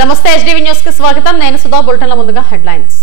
నమస్తే SDV news కి స్వాగతం నేను సుధా బులెటిన్ల ముందుగా హెడ్లైన్స్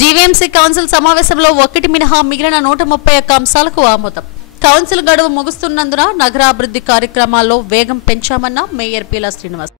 జీవీఎంసీ కౌన్సిల్ సమావేశంలో ఒకటి మినహా మిగిలిన 131 అంశాలకు ఆమోదం కౌన్సిల్ గడువు ముగుస్తున్నందున నగరాభివృద్ధి కార్యక్రమాల్లో వేగం పెంచామన్న మేయర్ పీలా శ్రీనివాస్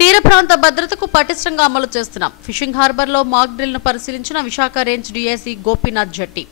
తీర ప్రాంత భద్రతకు పటిష్టంగా అమలు చేస్తున్నాం ఫిషింగ్ హార్బర్ లో మాక్ డ్రిల్ ను పరిశీలించిన విశాఖ రేంజ్ డీఐసీ గోపీనాథ్ జట్టి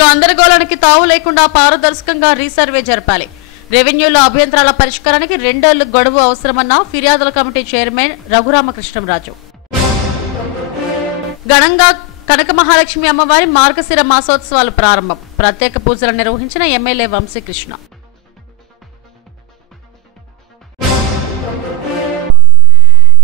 గందరగోళానికి తావు లేకుండా పారదర్శకంగా రీసర్వే జరపాలి రెవెన్యూలో అభ్యంతరాల పరిష్కారానికి 2 ఏళ్ల గడువు అవసరమన్న ఫిర్యాదుల కమిటీ చైర్మన్ రఘురామకృష్ణంరాజు ఘనంగా కనక మహాలక్ష్మి అమ్మవారి మార్గశిర మాసోత్సవాలు ప్రారంభం ప్రత్యేక పూజలు నిర్వహించిన ఎమ్మెల్యే వంశీకృష్ణ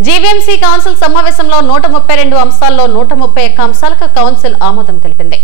జీవీఎంసీ కౌన్సిల్ సమావేశంలో 132 అంశాల్లో 131 అంశాలకు కౌన్సిల్ ఆమోదం తెలిపింది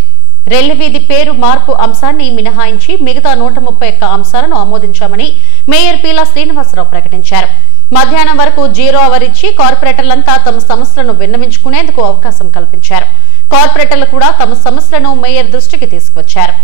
రెల్లి వీధి పేరు మార్పు అంశాన్ని మినహాయించి మిగతా 131 అంశాలను ఆమోదించామని మేయర్ పీలా శ్రీనివాసరావు ప్రకటించారు మధ్యాహ్నం వరకు 0 అవర్ ఇచ్చి కార్పొరేటర్లంతా తమ సమస్యలను విన్నవించుకునేందుకు అవకాశం కల్పించారు కార్పొరేటర్లు కూడా తమ సమస్యలను మేయర్ దృష్టికి తీసుకువచ్చారు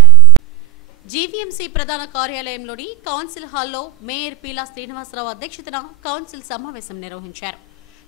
జీవీఎంసీ ప్రధాన కార్యాలయంలోని కౌన్సిల్ హాల్లో మేయర్ పీలా శ్రీనివాసరావు అధ్యక్షతన కౌన్సిల్ సమావేశం నిర్వహించారు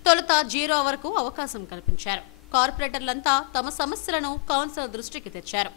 తొలుత 0 అవర్కు అవకాశం కల్పించారు కార్పొరేటర్లంతా తమ సమస్యలను కౌన్సిల్ దృష్టికి తెచ్చారు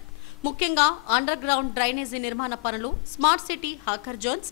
ముఖ్యంగా అండర్ గ్రౌండ్ డ్రైనేజీ నిర్మాణ పనులు smart city hawker zones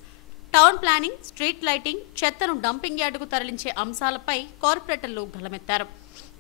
town planning street lighting చెత్తను డంపింగ్ యార్డుకు తరలించే అంశాలపై కార్పొరేటర్లు గళమెత్తారు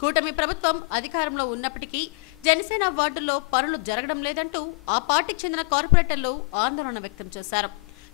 కూటమి ప్రభుత్వం అధికారంలో ఉన్నప్పటికీ జనసేన వార్డుల్లో పనులు జరగడం లేదంటూ ఆ పార్టీకి చెందిన కార్పొరేటర్లు ఆందోళన వ్యక్తం చేశారు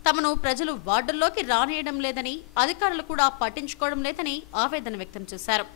తమను ప్రజలు వార్డుల్లోకి రానియడం లేదని అధికారులు కూడా పట్టించుకోవడం లేదని ఆవేదన వ్యక్తం చేశారు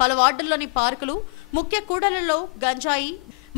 పలు వార్డుల్లోని పార్కులు ముఖ్య కూడళ్లలో గంజాయి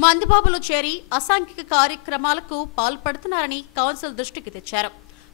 మందుబాబులు చేరి అసాంఘిక కార్యక్రమాలకు పాల్పడుతున్నారని కౌన్సిల్ దృష్టికి తెచ్చారు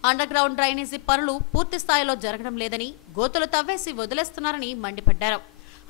అండర్ గ్రౌండ్ డ్రైనేజీ పనులు పూర్తి స్థాయిలో జరగడం లేదని గోతులు తవ్వేసి వదిలేస్తున్నారని మండిపడ్డారు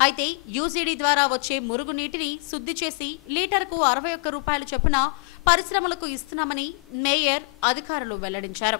అయితే యూజీడీ ద్వారా వచ్చే మురుగునీటిని శుద్ధి చేసి లీటర్కు 61 రూపాయలు చొప్పున పరిశ్రమలకు ఇస్తున్నామని మేయర్ అధికారులు వెల్లడించారు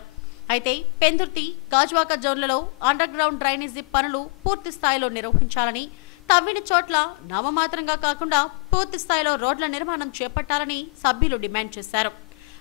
అయితే పెందుర్తి గాజువాక జోన్లలో అండర్ గ్రౌండ్ డ్రైనేజీ పనులు పూర్తి స్థాయిలో నిర్వహించాలని తవ్విన చోట్ల నామమాత్రంగా కాకుండా పూర్తి స్థాయిలో రోడ్ల నిర్మాణం చేపట్టాలని సభ్యులు డిమాండ్ చేశారు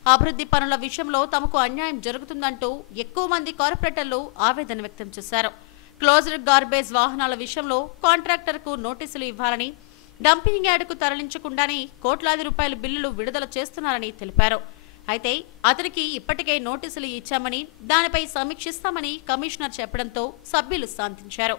అభివృద్ధి పనుల విషయంలో తమకు అన్యాయం జరుగుతుందంటూ ఎక్కువ మంది కార్పొరేటర్లు ఆవేదన వ్యక్తం చేశారు క్లోజ్డ్ గార్బేజ్ వాహనాల విషయంలో కాంట్రాక్టర్కు నోటీసులు ఇవ్వాలని డంపింగ్ యార్డుకు తరలించకుండానే కోట్లాది రూపాయల బిల్లులు విడుదల చేస్తున్నారని తెలిపారు అయితే అతనికి ఇప్పటికే నోటీసులు ఇచ్చామని దానిపై సమీక్షిస్తామని కమిషనర్ చెప్పడంతో సభ్యులు శాంతించారు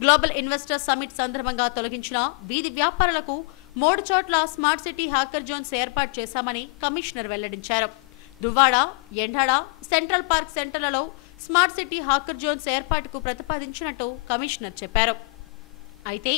గ్లోబల్ ఇన్వెస్టర్ సమిట్ సందర్భంగా తొలగించిన వీధి వ్యాపారులకు 3 చోట్ల స్మార్ట్ సిటీ హ్యాకర్ జోన్స్ ఏర్పాటు చేశామని కమిషనర్ వెల్లడించారు దువ్వాడ ఎండాడ సెంట్రల్ పార్క్ సెంటర్లలో స్మార్ట్ సిటీ హ్యాకర్ జోన్స్ ఏర్పాటుకు ప్రతిపాదించినట్టు కమిషనర్ చెప్పారు అయితే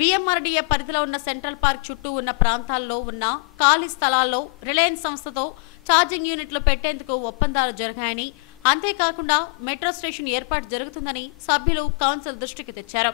వీఎంఆర్డీఏ పరిధిలో ఉన్న సెంట్రల్ పార్క్ చుట్టూ ఉన్న ప్రాంతాల్లో ఉన్న ఖాళీ స్థలాల్లో రిలయన్స్ సంస్థతో ఛార్జింగ్ యూనిట్లు పెట్టేందుకు ఒప్పందాలు జరిగాయని అంతేకాకుండా మెట్రో స్టేషన్ ఏర్పాటు జరుగుతుందని సభ్యులు కౌన్సిల్ దృష్టికి తెచ్చారు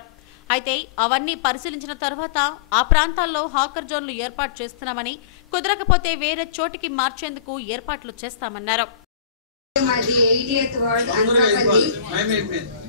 అయితే అవన్నీ పరిశీలించిన తర్వాత ఆ ప్రాంతాల్లో హాకర్ జోన్లు ఏర్పాటు చేస్తున్నామని కుదరకపోతే వేరే చోటికి మార్చేందుకు ఏర్పాట్లు చేస్తామన్నారు మాది 80th వార్డ్ అనకాపల్లి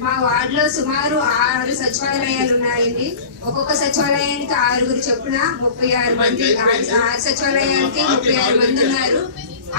మా వార్డ్ లో సుమారు 6 సచివాలయాలు ఉన్నాయండి ఒక్కొక్క సచివాలయానికి 6 చొప్పున 36 మంది 6 సచివాలయానికి 36 మంది ఉన్నారు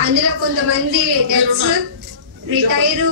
అందులో కొంతమంది డెత్స్ రిటైర్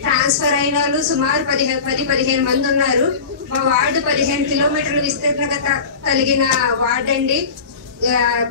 ట్రాన్స్ఫర్ అయిన వాళ్ళు సుమారు 10-15 మంది ఉన్నారు మా వార్డు 15 కిలోమీటర్ల విస్తీర్ణత కలిగిన వార్డు అండి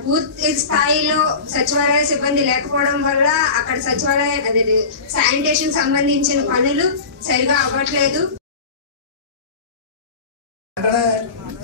పూర్తి స్థాయిలో సచివాలయ సిబ్బంది లేకపోవడం వల్ల అక్కడ సచివాలయ అదే శానిటేషన్ సంబంధించిన పనులు సరిగా అవ్వట్లేదు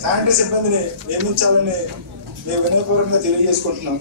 శానిటరీ సిబ్బందిని నియమించాలని మేము వినయపూర్వకంగా తెలియజేసుకుంటున్నాం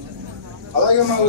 అలాగే మాకు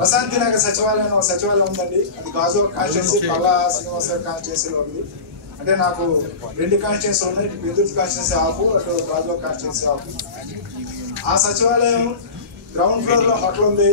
ప్రశాంతి నగర్ సచివాలయం ఉందండి అది గాజువాక కాన్స్టిట్యున్సీ పల్లా శ్రీనివాస కాన్స్టిట్యున్సీలో ఉంది అంటే నాకు 2 కాన్స్టిట్యున్సీ ఉన్నాయి ఇటు పెందుర్తి కాన్స్టిట్యున్సీ ఆపు అటు గాజువాక కాన్స్టిట్యున్సీ ఆపు ఆ సచివాలయం గ్రౌండ్ ఫ్లోర్ లో హోటల్ ఉంది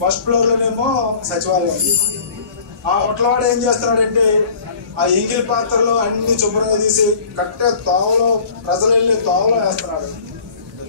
ఫస్ట్ ఫ్లోర్ లోనేమో సచివాలయం ఉంది ఆ హోటల్ వాడు ఏం చేస్తున్నాడంటే ఆ ఎంగిల్ పాత్రలో అన్ని శుభ్రంగా తీసి కరెక్ట్గా తోవలో ప్రజలు వెళ్ళి తోవలో వేస్తున్నాడు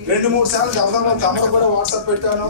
2-3 సార్లు గవర్నర్ తమరు కూడా వాట్సాప్ పెట్టాను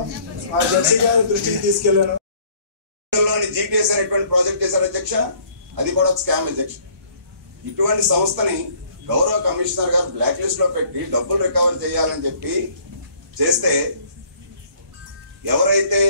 ఆ జడ్సీ గారి దృష్టికి తీసుకెళ్లాను జీపీఎస్ అనేటువంటి ప్రాజెక్ట్ చేశారు అధ్యక్ష అది కూడా స్కామ్ అధ్యక్ష ఇటువంటి సంస్థని గౌరవ కమిషనర్ గారు బ్లాక్ లిస్ట్ లో పెట్టి డబ్బులు రికవర్ చేయాలని చెప్పి చేస్తే ఎవరైతే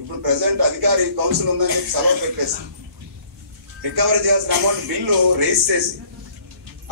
ఇప్పుడు ప్రెసెంట్ అధికారి కౌన్సిల్ ఉందని సెలవు పెట్టేసి రికవరీ చేయాల్సిన అమౌంట్ బిల్లు రేస్ చేసి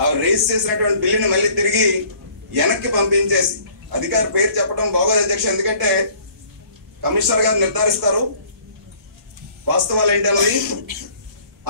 ఆ రేస్ చేసినటువంటి బిల్లుని మళ్ళీ తిరిగి వెనక్కి పంపించేసి అధికారి పేరు చెప్పడం బాగోదు అధ్యక్ష. ఎందుకంటే కమిషనర్ గారు నిర్ధారిస్తారు వాస్తవాలు ఏంటన్నది.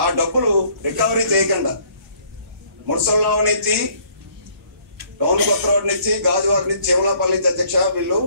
ఆ డబ్బులు రికవరీ చేయకుండా మున్సిపల్ నుంచి టౌన్ కొత్త రోడ్ నుంచి గాజువాక నుంచి చివలాపల్లి నుంచి అధ్యక్ష వీళ్ళు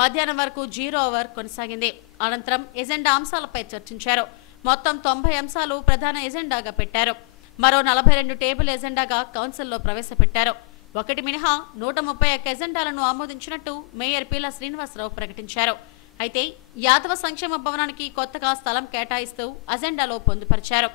మధ్యాహ్నం వరకు 0 అవర్ కొనసాగింది. అనంతరం ఎజెండా అంశాలపై చర్చించారు. మొత్తం 90 అంశాలు ప్రధాన ఎజెండాగా పెట్టారు. మరో 42 టేబుల్ ఎజెండాగా కౌన్సిల్లో ప్రవేశపెట్టారు. ఒకటి మినహా 131 ఎజెండాలను ఆమోదించినట్టు మేయర్ పీలా శ్రీనివాసరావు ప్రకటించారు. అయితే యాదవ సంక్షేమ భవనానికి కొత్తగా స్థలం కేటాయిస్తూ అజెండాలో పొందుపరిచారు.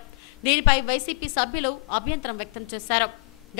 దీనిపై వైసీపీ సభ్యులు అభ్యంతరం వ్యక్తం చేశారు.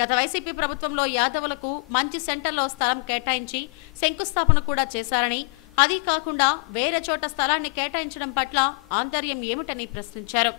గత వైసీపీ ప్రభుత్వంలో యాదవులకు మంచి సెంటర్లో స్థలం కేటాయించి శంకుస్థాపన కూడా చేశారని, అది కాకుండా వేరే చోట స్థలాన్ని కేటాయించడం పట్ల ఆంతర్యం ఏమిటని ప్రశ్నించారు.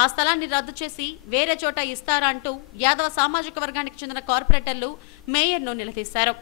ఆ స్థలాన్ని రద్దు చేసి వేరే చోట ఇస్తారా అంటూ యాదవ సామాజిక వర్గానికి చెందిన కార్పొరేటర్లు మేయర్ను నిలదీశారు.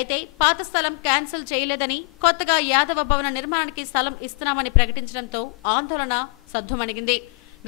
అయితే పాత స్థలం క్యాన్సిల్ చేయలేదని, కొత్తగా యాదవ భవన నిర్మాణానికి స్థలం ఇస్తున్నామని ప్రకటించడంతో ఆందోళన సద్దుమణిగింది.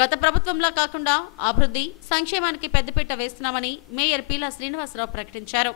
గత ప్రభుత్వంలా కాకుండా అభివృద్ధి సంక్షేమానికి పెద్దపీట వేస్తున్నామని మేయర్ పీలా శ్రీనివాసరావు ప్రకటించారు.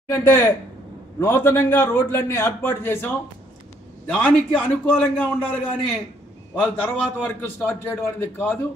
ఎందుకంటే నూతనంగా రోడ్లన్నీ ఏర్పాటు చేసాం, దానికి అనుకూలంగా ఉండాలి కానీ వాళ్ళ తర్వాత వరకు స్టార్ట్ చేయడం అనేది కాదు.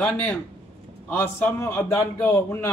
దాన్ని దాంట్లో ఉన్న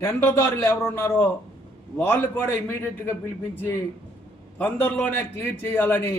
టెండర్దారులు ఎవరున్నారో వాళ్ళు కూడా ఇమీడియట్గా పిలిపించి తొందరలోనే క్లియర్ చేయాలని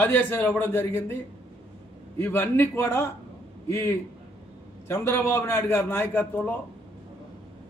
ఆదేశాలు ఇవ్వడం జరిగింది. ఇవన్నీ కూడా ఈ చంద్రబాబు నాయుడు గారి నాయకత్వంలో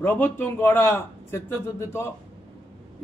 ప్రభుత్వం కూడా చిత్తశుద్ధితో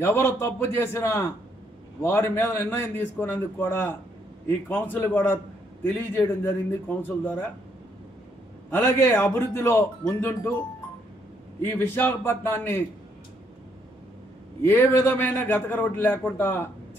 ఎవరు తప్పు చేసినా వారి మీద నిర్ణయం తీసుకునేందుకు కూడా ఈ కౌన్సిల్ కూడా తెలియజేయడం జరిగింది కౌన్సిల్ ద్వారా. అలాగే అభివృద్ధిలో ముందుంటూ ఈ విశాఖపట్నాన్ని ఏ విధమైన గతక రోడ్డు లేకుండా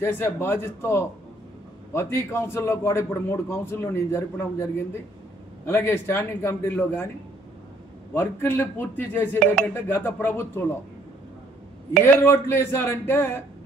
చేసే బాధ్యతతో ప్రతి కౌన్సిల్లో కూడా ఇప్పుడు 3 కౌన్సిల్లో నేను జరపడం జరిగింది. అలాగే స్టాండింగ్ కమిటీల్లో కానీ వర్కుల్ని పూర్తి చేసేది ఏంటంటే గత ప్రభుత్వంలో ఏ రోడ్లు వేశారంటే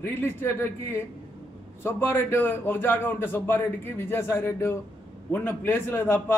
రియల్ ఎస్టేట్కి సుబ్బారెడ్డి ఒక జాగా ఉంటే సుబ్బారెడ్డికి విజయసాయిరెడ్డి ఉన్న ప్లేసులే తప్ప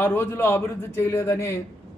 ఆ రోజులో అభివృద్ధి చేయలేదని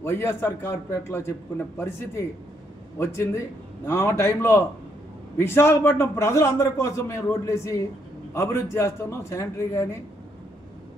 వైఎస్ఆర్ కార్పొరేట్లో చెప్పుకునే పరిస్థితి వచ్చింది. నా టైంలో విశాఖపట్నం ప్రజలందరి కోసం మేము రోడ్లు వేసి అభివృద్ధి చేస్తున్నాం. శానిటరీ కానీ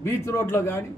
బీచ్ రోడ్లో కానీ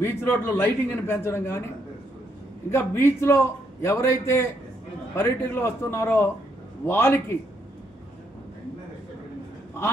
బీచ్ రోడ్లో లైటింగ్ని పెంచడం కానీ ఇంకా బీచ్లో ఎవరైతే పర్యటకులు వస్తున్నారో వాళ్ళకి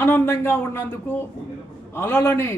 ఆనందంగా ఉన్నందుకు అలలని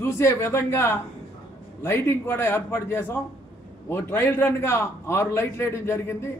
చూసే విధంగా లైటింగ్ కూడా ఏర్పాటు చేసాం. ఓ ట్రయల్ రన్గా 6 లైట్లు వేయడం జరిగింది.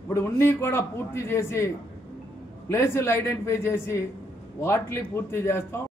ఇప్పుడు ఉన్ని కూడా పూర్తి చేసి ప్లేసులు ఐడెంటిఫై చేసి వాటిని పూర్తి చేస్తాం.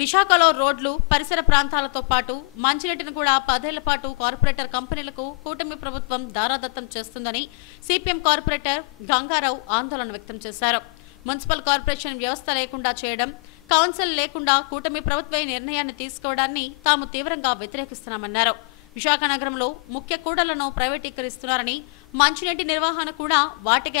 విశాఖలో రోడ్లు పరిసర ప్రాంతాలతో పాటు మంచినీటిని కూడా 10 ఏళ్ల పాటు కార్పొరేటర్ కంపెనీలకు కూటమి ప్రభుత్వం దారాదత్తం చేస్తుందని సిపిఎం కార్పొరేటర్ గంగారావు ఆందోళన వ్యక్తం చేశారు. మున్సిపల్ కార్పొరేషన్ వ్యవస్థ లేకుండా చేయడం, కౌన్సిల్ లేకుండా కూటమి ప్రభుత్వ నిర్ణయాన్ని తీసుకోవడాన్ని తాము తీవ్రంగా వ్యతిరేకిస్తున్నామన్నారు. విశాఖ నగరంలో ముఖ్య కూడళ్లను ప్రైవేటీకరిస్తున్నారని, మంచినీటి నిర్వహణ కూడా వాటికే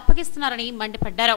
అప్పగిస్తున్నారని మండిపడ్డారు.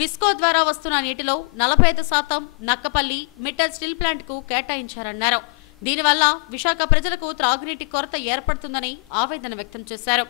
విస్కో ద్వారా వస్తున్న నీటిలో 45% నక్కపల్లి మిట్టల్ స్టీల్ ప్లాంట్ కు కేటాయించారన్నారు. దీనివల్ల విశాఖ ప్రజలకు త్రాగునీటి కొరత ఏర్పడుతుందని ఆవేదన వ్యక్తం చేశారు.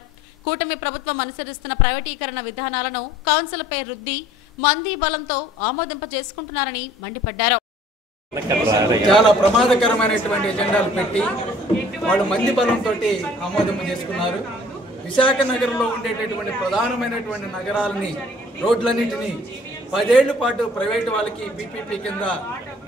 కూటమి ప్రభుత్వం అనుసరిస్తున్న ప్రైవేటీకరణ విధానాలను కౌన్సిల్పై రుద్ది మంది బలంతో ఆమోదింపజేసుకుంటున్నారని మండిపడ్డారు. చాలా ప్రమాదకరమైనటువంటి ఎజెండాలు పెట్టి వాళ్ళు మంది బలంతో ఆమోదింప చేసుకున్నారు. విశాఖ నగరంలో ఉండేటటువంటి ప్రధానమైనటువంటి నగరాలని రోడ్లన్నింటినీ 10 ఏళ్ల పాటు ప్రైవేటు వాళ్ళకి పీపీపీ కింద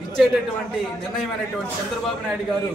ఇచ్చేటటువంటి నిర్ణయమైనటువంటి చంద్రబాబు నాయుడు గారు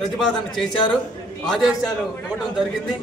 ప్రతిపాదన చేశారు, ఆదేశాలు ఇవ్వడం జరిగింది.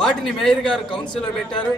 వాటిని మేయర్ గారు కౌన్సిల్లో పెట్టారు.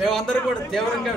మేమందరూ కూడా తీవ్రంగా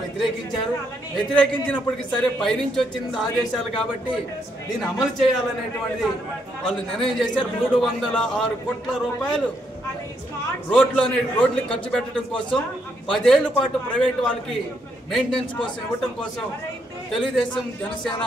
వ్యతిరేకించినప్పటికీ సరే పైనుంచి వచ్చిన ఆదేశాలు కాబట్టి దీన్ని అమలు చేయాలనేటువంటిది వాళ్ళు నిర్ణయం చేశారు. 306 కోట్ల రూపాయలు రోడ్లు ఖర్చు పెట్టడం కోసం 10 ఏళ్ల పాటు ప్రైవేట్ వాళ్ళకి మెయింటెనెన్స్ కోసం ఇవ్వటం కోసం తెలుగుదేశం, జనసేన,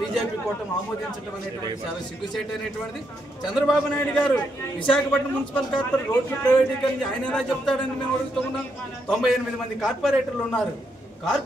బీజేపీ కూటమి ఆమోదించడం అనేటువంటి చాలా సిగ్గుచేటు అనేటువంటిది. చంద్రబాబు నాయుడు గారు విశాఖపట్నం మున్సిపల్ కార్పొరేట్ రోడ్లు ప్రైవేటీకరించి ఆయన ఎలా చెప్తాడని మేము అడుగుతూ ఉన్నాం. 98 మంది కార్పొరేటర్లు ఉన్నారు.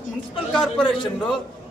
మున్సిపల్ కార్పొరేషన్లో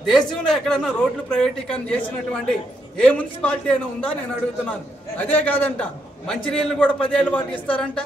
దేశంలో ఎక్కడైనా రోడ్లు ప్రైవేటీకరణ చేసినటువంటి ఏ మున్సిపాలిటీ అయినా ఉందా నేను అడుగుతున్నాను. అదే కాదంట, మంచినీళ్ళని కూడా 10 ఏళ్ళ పాటు ఇస్తారంట,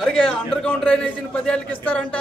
అలాగే అండర్ గ్రౌండ్ డ్రైనేజీని 10 ఏళ్ళకి ఇస్తారంట,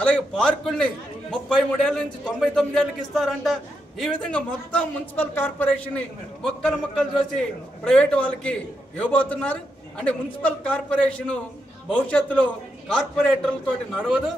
అలాగే పార్కుల్ని 33 ఏళ్ళ నుంచి 99 ఏళ్ళకి ఇస్తారంట. ఈ విధంగా మొత్తం మున్సిపల్ కార్పొరేషన్ మొక్కలు చూసి ప్రైవేట్ వాళ్ళకి ఇవ్వబోతున్నారు. అంటే మున్సిపల్ కార్పొరేషన్ భవిష్యత్తులో కార్పొరేటర్లతో నడవదు.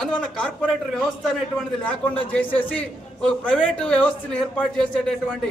అందువల్ల కార్పొరేటర్ వ్యవస్థ అనేటువంటిది లేకుండా చేసేసి ఒక ప్రైవేటు వ్యవస్థను ఏర్పాటు చేసేటటువంటి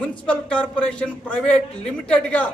మున్సిపల్ కార్పొరేషన్ ప్రైవేట్ లిమిటెడ్గా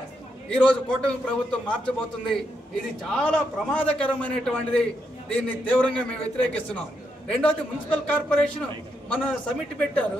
ఈరోజు కూటమి ప్రభుత్వం మార్చబోతుంది. ఇది చాలా ప్రమాదకరమైనటువంటిది. దీన్ని తీవ్రంగా మేము వ్యతిరేకిస్తున్నాం. రెండవది, మున్సిపల్ కార్పొరేషన్ మన సమిట్ పెట్టారు,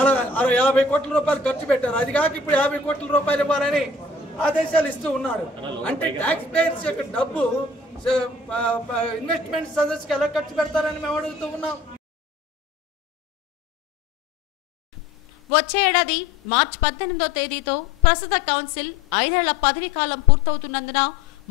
50 కోట్ల రూపాయలు ఖర్చు పెట్టారు. అది కాక ఇప్పుడు 50 కోట్ల రూపాయలు ఇవ్వాలని ఆదేశాలు ఇస్తూ ఉన్నారు. అంటే ట్యాక్స్ పేయర్స్ యొక్క డబ్బు ఇన్వెస్ట్మెంట్ సదస్సుకి ఎలా ఖర్చు పెడతారని మేము అడుగుతూ ఉన్నాం. వచ్చే ఏడాది మార్చి 18వ తేదీతో ప్రస్తుత కౌన్సిల్ 5 ఏళ్ల పదవీ కాలం పూర్తవుతున్నందున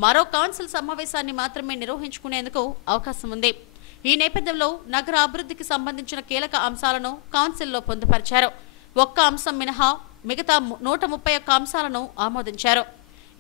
మరో కౌన్సిల్ సమావేశాన్ని మాత్రమే నిర్వహించుకునేందుకు అవకాశం ఉంది. ఈ నేపథ్యంలో నగర అభివృద్ధికి సంబంధించిన కీలక అంశాలను కౌన్సిల్లో పొందుపరిచారు. ఒక్క అంశం మినహా మిగతా 131 అంశాలను ఆమోదించారు.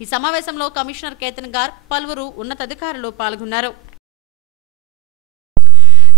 ఈ సమావేశంలో కమిషనర్ కేతన్ గార్గ్, పలువురు ఉన్నతాధికారులు పాల్గొన్నారు.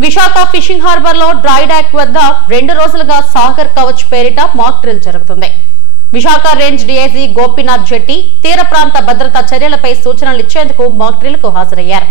విశాఖ ఫిషింగ్ హార్బర్ లో డ్రై డాక్ వద్ద 2 రోజులుగా సాగర్ కవచ్ పేరిట మాక్ డ్రిల్ జరుగుతుంది. విశాఖ రేంజ్ డీఐజీ గోపీనాథ్ జెట్టి తీర ప్రాంత భద్రతా చర్యలపై సూచనలు ఇచ్చేందుకు మాక్ డ్రిల్ కు హాజరయ్యారు.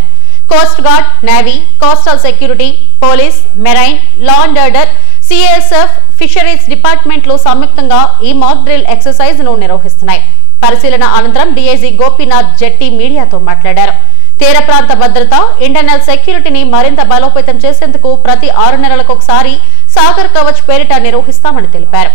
Coast guard, navy, coastal security, police, marine, law and order, CSF, fisheries డిపార్ట్మెంట్లు సంయుక్తంగా ఈ మాక్ డ్రిల్ ఎక్సర్సైజ్ ను నిర్వహిస్తున్నాయి. పరిశీలన అనంతరం డీఐజీ గోపీనాథ్ జెట్టి మీడియాతో మాట్లాడారు. తీర ప్రాంత భద్రత, ఇంటర్నల్ సెక్యూరిటీని మరింత బలోపేతం చేసేందుకు ప్రతి 6 నెలలకొకసారి సాగర్ కవచ్ పేరిట నిర్వహిస్తామని తెలిపారు.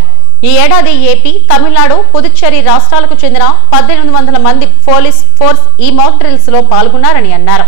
ఈ ఏడాది ఏపీ, తమిళనాడు, పుదుచ్చేరి రాష్ట్రాలకు చెందిన 1800 మంది పోలీస్ ఫోర్స్ ఈ మాక్ డ్రిల్స్ లో పాల్గొన్నారని అన్నారు.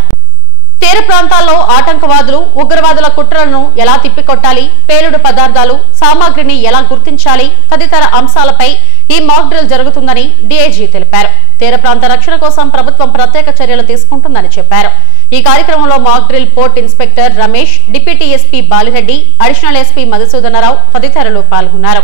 తీర ప్రాంతాల్లో ఆటంకవాదులు, ఉగ్రవాదుల కుట్రలను ఎలా తిప్పికొట్టాలి, పేలుడు పదార్థాలు, సామాగ్రిని ఎలా గుర్తించాలి తదితర అంశాలపై ఈ మాక్ డ్రిల్ జరుగుతుందని డీఐజీ తెలిపారు. తీర ప్రాంత రక్షణ కోసం ప్రభుత్వం ప్రత్యేక చర్యలు తీసుకుంటుందని చెప్పారు. ఈ కార్యక్రమంలో mock drill port inspector Ramesh, deputy SP Balireddy, additional SP Madhusudana Rao తదితరులు పాల్గొన్నారు.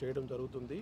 చేయడం జరుగుతుంది.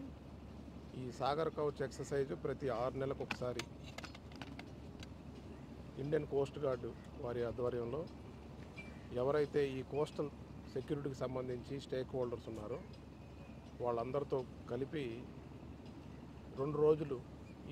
ఈ సాగర్ కవచ్ ఎక్సర్సైజ్ ప్రతి 6 నెలలకు ఒకసారి ఇండియన్ కోస్ట్ గార్డు వారి ఆధ్వర్యంలో ఎవరైతే ఈ కోస్టల్ సెక్యూరిటీకి సంబంధించి స్టేక్ హోల్డర్స్ ఉన్నారో వాళ్ళందరితో కలిపి 2 రోజులు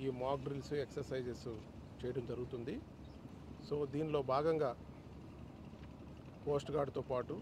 ఈ మాక్ డ్రిల్స్ ఎక్సర్సైజెస్ చేయడం జరుగుతుంది. సో దీనిలో భాగంగా కోస్ట్ గార్డ్తో పాటు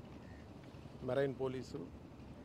మెరైన్ పోలీసు,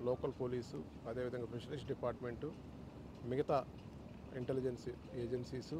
లోకల్ పోలీసు, అదేవిధంగా ఫిషరీస్ డిపార్ట్మెంటు, మిగతా ఇంటెలిజెన్స్ ఏజెన్సీసు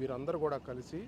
వీరందరూ కూడా కలిసి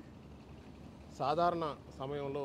సాధారణ సమయంలో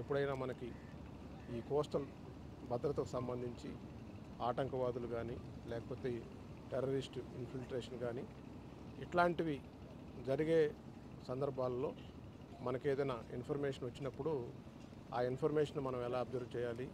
ఎప్పుడైనా మనకి ఈ కోస్టల్ భద్రతకు సంబంధించి ఆటంకవాదులు కానీ లేకపోతే టెర్రరిస్ట్ ఇన్ఫిల్ట్రేషన్ కానీ ఇట్లాంటివి జరిగే సందర్భాల్లో మనకి ఏదైనా ఇన్ఫర్మేషన్ వచ్చినప్పుడు ఆ ఇన్ఫర్మేషన్ మనం ఎలా అబ్జర్వ్ చేయాలి,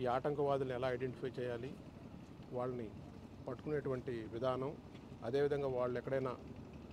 ఈ ఆటంకవాదులను ఎలా ఐడెంటిఫై చేయాలి, వాళ్ళని పట్టుకునేటువంటి విధానం, అదేవిధంగా వాళ్ళు ఎక్కడైనా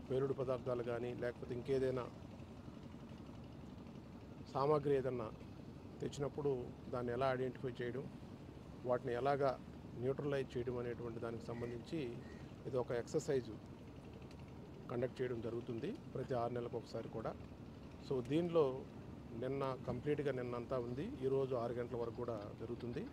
పేలుడు పదార్థాలు కానీ లేకపోతే ఇంకేదైనా సామాగ్రి ఏదన్నా తెచ్చినప్పుడు దాన్ని ఎలా ఐడెంటిఫై చేయడం, వాటిని ఎలాగా న్యూట్రలైజ్ చేయడం అనేటువంటి దానికి సంబంధించి ఇది ఒక ఎక్సర్సైజు కండక్ట్ చేయడం జరుగుతుంది ప్రతి 6 నెలలకు ఒకసారి కూడా. సో దీనిలో నిన్న కంప్లీట్గా నిన్నంతా ఉంది, ఈరోజు 6 గంటల వరకు కూడా జరుగుతుంది.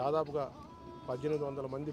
దాదాపుగా 1800 మంది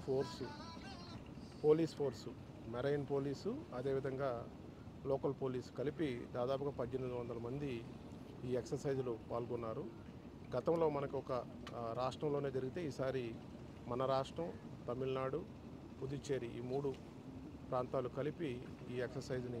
పోలీస్ ఫోర్సు, మెరైన్ పోలీసు, అదేవిధంగా లోకల్ పోలీసు కలిపి దాదాపుగా 1800 మంది ఈ ఎక్సర్సైజ్లో పాల్గొన్నారు. గతంలో మనకు ఒక రాష్ట్రంలోనే జరిగితే ఈసారి మన రాష్ట్రం, తమిళనాడు, పుదుచ్చేరి ఈ 3 ప్రాంతాలు కలిపి ఈ ఎక్సర్సైజ్ని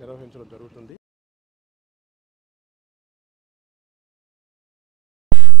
నిర్వహించడం జరుగుతుంది.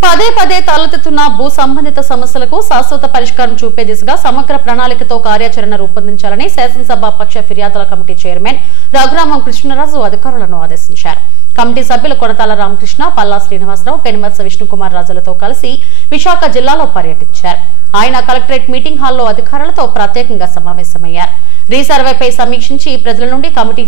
పదే పదే తలెత్తుతున్న భూ సంబంధిత సమస్యలకు శాశ్వత పరిష్కారం చూపే దిశగా సమగ్ర ప్రణాళికతో కార్యాచరణ రూపొందించాలని శాసనసభ పక్ష ఫిర్యాదుల కమిటీ చైర్మన్ రఘురామం కృష్ణరాజు అధికారులను ఆదేశించారు. కమిటీ సభ్యులు కొనతాల రామకృష్ణ, పల్లా శ్రీనివాసరావు, పెనుమత్స విష్ణుకుమార్ రాజులతో కలిసి విశాఖ జిల్లాలో పర్యటించారు. ఆయన కలెక్టరేట్ మీటింగ్ హాల్లో అధికారులతో ప్రత్యేకంగా సమావేశమయ్యారు. రీసర్వేపై సమీక్షించి ప్రజల నుండి కమిటీ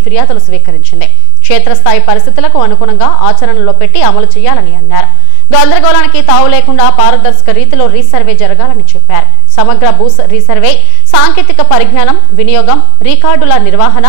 ఫిర్యాదులు స్వీకరించింది. క్షేత్రస్థాయి పరిస్థితులకు అనుగుణంగా ఆచరణలో పెట్టి అమలు చేయాలని అన్నారు. గందరగోళానికి తావు లేకుండా పారదర్శక రీతిలో రీసర్వే జరగాలని చెప్పారు. సమగ్ర భూ రీసర్వే, సాంకేతిక పరిజ్ఞానం వినియోగం, రికార్డుల నిర్వహణ,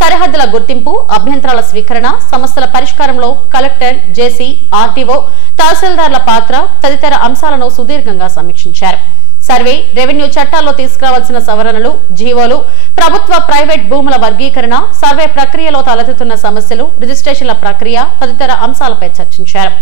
సరిహద్దుల గుర్తింపు, అభ్యంతరాల స్వీకరణ, సమస్యల పరిష్కారంలో కలెక్టర్, జేసీ, ఆర్టీఓ, తహసీల్దార్ల పాత్ర తదితర అంశాలను సుదీర్ఘంగా సమీక్షించారు. సర్వే, రెవెన్యూ చట్టాల్లో తీసుకురావాల్సిన సవరణలు, జీవోలు, ప్రభుత్వ ప్రైవేట్ భూముల వర్గీకరణ, సర్వే ప్రక్రియలో తలెత్తుతున్న సమస్యలు, రిజిస్ట్రేషన్ల ప్రక్రియ తదితర అంశాలపై చర్చించారు.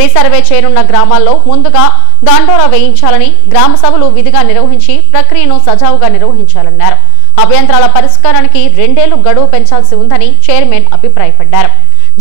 రీసర్వే చేయనున్న గ్రామాల్లో ముందుగా దండోరా వేయించాలని, గ్రామ సభలు విధిగా నిర్వహించి ప్రక్రియను సజావుగా నిర్వహించాలన్నారు. అభ్యంతరాల పరిష్కారానికి 2 ఏళ్లు గడువు పెంచాల్సి ఉందని చైర్మన్ అభిప్రాయపడ్డారు.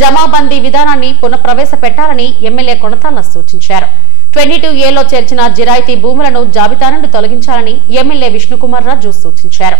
జమాబందీ విధానాన్ని పునఃప్రవేశపెట్టాలని ఎమ్మెల్యే కొనతాల సూచించారు. 22A చేర్చిన జిరాయితీ భూములను జాబితా నుండి తొలగించాలని ఎమ్మెల్యే విష్ణుకుమార్ రాజు సూచించారు.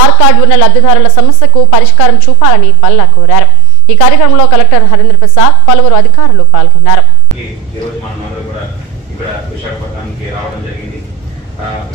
ఆర్ కార్డు ఉన్న లబ్ధిదారుల సమస్యకు పరిష్కారం చూపాలని పల్లా కోరారు. ఈ కార్యక్రమంలో కలెక్టర్ హరీంద్ర ప్రసాద్, పలువురు అధికారులు పాల్గొన్నారు.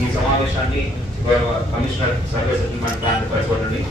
ఈ సమావేశాన్ని కమిషనర్ సర్వే సెటిల్మెంట్ ప్లాన్ పరిశోధనని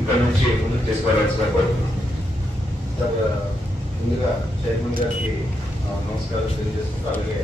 ఇక్కడ నుంచి ముందుకు తీసుకువెళ్ళాల్సిగా కోరుతున్నాం. ముందుగా చైర్మన్ గారికి నమస్కారాలు తెలియజేసుకుంటూ, అలాగే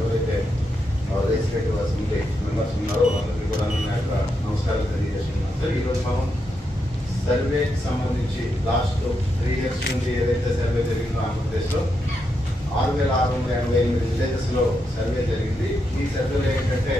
ఎవరైతే లెజిస్లేటివ్ అసెంబ్లీ మెంబర్స్ ఉన్నారో అందరికీ కూడా నా యొక్క నమస్కారాలు తెలియజేస్తున్నాను. సార్, ఈరోజు మనం సర్వేకి సంబంధించి లాస్ట్ 3 years నుంచి ఏదైతే సర్వే జరిగిందో ఆంధ్రప్రదేశ్లో 6688 విలేజెస్లో సర్వే జరిగింది. ఈ సర్వేలో ఏంటంటే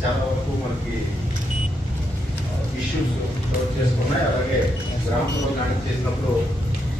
చాలా వరకు మనకి ఇష్యూస్ క్లోజ్ చేసుకున్నాయి. అలాగే గ్రామ సభలు కండక్ట్ చేసినప్పుడు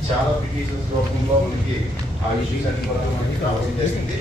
చాలా పిటిషన్స్ రూపంలో మనకి ఆ ఇష్యూస్ అన్ని కూడా మనకి రావడం జరిగింది.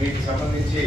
వీటికి సంబంధించి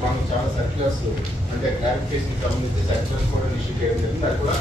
మనం చాలా సర్క్యులర్స్, అంటే క్లారిఫికేషన్కి సంబంధించి సర్క్యులర్స్ కూడా ఇష్యూ చేయడం జరిగింది. అది కూడా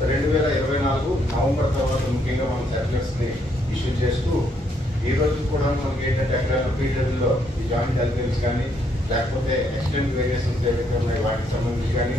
2024 నవంబర్ తర్వాత ముఖ్యంగా మనం సర్క్యులర్స్ని ఇష్యూ చేస్తూ ఈ రోజు కూడా మనకి ఏంటంటే ఎక్కడైనా పీరియడ్లో ఈ జాయింట్ అగ్రిమెంట్స్ కానీ, లేకపోతే ఎక్స్టెంట్ వేరియేషన్స్ ఏవైతే ఉన్నాయి వాటికి సంబంధించి కానీ,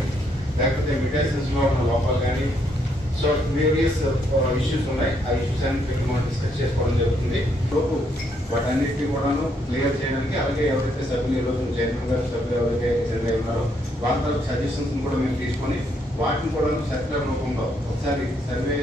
లేకపోతే మ్యుటేషన్స్లో ఉన్న లోపాలు కానీ, సో వేరియస్ ఇష్యూస్ ఉన్నాయి. ఆ ఇష్యూస్ అన్నింటినీ మనం డిస్కస్ చేసుకోవడం జరుగుతుంది. వాటన్నిటినీ కూడాను క్లియర్ చేయడానికి, అలాగే ఎవరైతే సభ్యులు ఈరోజు చైర్మన్ గారు సభ్యులు ఎవరైతే సర్వే ఉన్నారో వాళ్ళ తరఫు సజెషన్స్ కూడా మేము తీసుకొని వాటిని కూడా సర్క్యులర్ రూపంలో ఒకసారి survey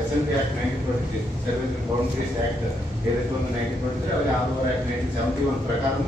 assembly act 1923, survey boundaries act ఏదైతే ఉందో 1923, అలాగే ఆర్ఓఆర్ యాక్ట్ 1971 ప్రకారం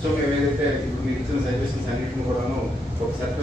సో మేము ఏదైతే ఇప్పుడు మీకు ఇచ్చిన సజెషన్స్ అన్నింటిని కూడాను ఒకసారి.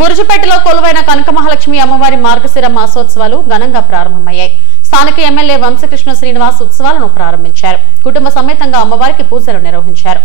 బురుజుపేటలో కొలువైన కనక మహాలక్ష్మి అమ్మవారి మార్గశిర మాసోత్సవాలు ఘనంగా ప్రారంభమయ్యాయి. స్థానిక ఎమ్మెల్యే వంశకృష్ణ శ్రీనివాస్ ఉత్సవాలను ప్రారంభించారు. కుటుంబ సమేతంగా అమ్మవారికి పూజలు నిర్వహించారు.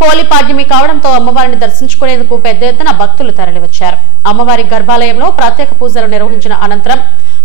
పోలి పాడ్యమి కావడంతో అమ్మవారిని దర్శించుకునేందుకు పెద్ద ఎత్తున భక్తులు తరలివచ్చారు. అమ్మవారి గర్భాలయంలో ప్రత్యేక పూజలు నిర్వహించిన అనంతరం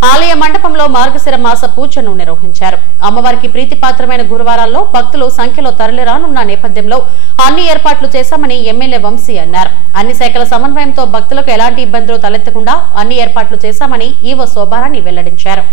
ఆలయ మండపంలో మార్గశిర మాస పూజను నిర్వహించారు. అమ్మవారికి ప్రీతిపాత్రమైన గురువారాల్లో భక్తులు సంఖ్యలో తరలిరానున్న నేపథ్యంలో అన్ని ఏర్పాట్లు చేశామని ఎమ్మెల్యే వంశీ అన్నారు. అన్ని శాఖల సమన్వయంతో భక్తులకు ఎలాంటి ఇబ్బందులు తలెత్తకుండా అన్ని ఏర్పాట్లు చేశామని ఈవో శోభారాణి వెల్లడించారు.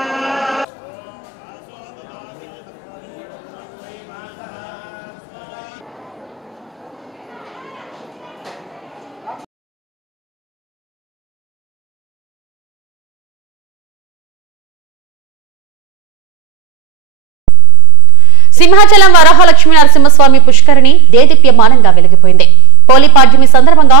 సింహాచలం వరాహలక్ష్మీ నరసింహస్వామి పుష్కరిణి దేదీప్యమానంగా వెలిగిపోయింది. పోలి పాడ్యమి సందర్భంగా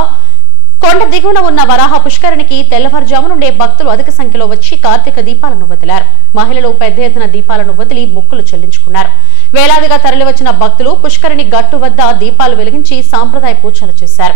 కొండ దిగువన ఉన్న వరాహ పుష్కరిణికి తెల్లవారుజాము నుండే భక్తులు అధిక సంఖ్యలో వచ్చి కార్తీక దీపాలను వదిలారు. మహిళలు పెద్ద ఎత్తున దీపాలను వదిలి మొక్కులు చెల్లించుకున్నారు. వేలాదిగా తరలివచ్చిన భక్తులు పుష్కరిణి గట్టు వద్ద దీపాలు వెలిగించి సాంప్రదాయ పూజలు చేశారు.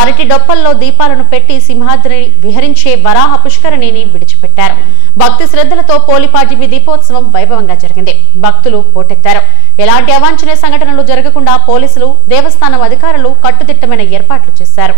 అరటి డొప్పల్లో దీపాలను పెట్టి సింహాద్రిని విహరించే వరాహ పుష్కరిణిని విడిచిపెట్టారు. భక్తి శ్రద్ధలతో పోలిపాడ్యమి దీపోత్సవం వైభవంగా జరిగింది. భక్తులు పోటెత్తారు. ఎలాంటి అవాంఛనీయ సంఘటనలు జరగకుండా పోలీసులు, దేవస్థానం అధికారులు కట్టుదిట్టమైన ఏర్పాట్లు చేశారు.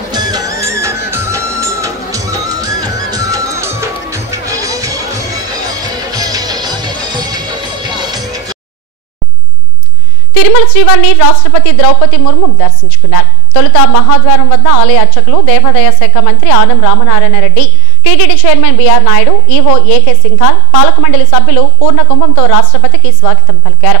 తిరుమల శ్రీవారిని రాష్ట్రపతి ద్రౌపది ముర్ము దర్శించుకున్నారు. తొలుత మహాద్వారం వద్ద ఆలయ అర్చకులు, దేవాదాయ శాఖ మంత్రి Anam Ramanarayana Reddy, TTD chairman BR Naidu, EO AK Singhal, పాలక మండలి సభ్యులు పూర్ణ కుంభంతో రాష్ట్రపతికి స్వాగతం పలికారు.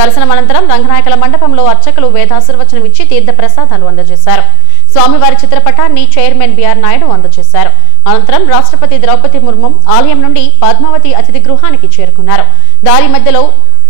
దర్శనం అనంతరం రంగనాయకుల మండపంలో అర్చకులు వేదాశీర్వచనం ఇచ్చి తీర్థ ప్రసాదాలు అందజేశారు. స్వామివారి చిత్రపటాన్ని చైర్మన్ బీఆర్ నాయుడు అందజేశారు. అనంతరం రాష్ట్రపతి ద్రౌపది ముర్ము ఆలయం నుండి పద్మావతి అతిథి గృహానికి చేరుకున్నారు. దారి మధ్యలో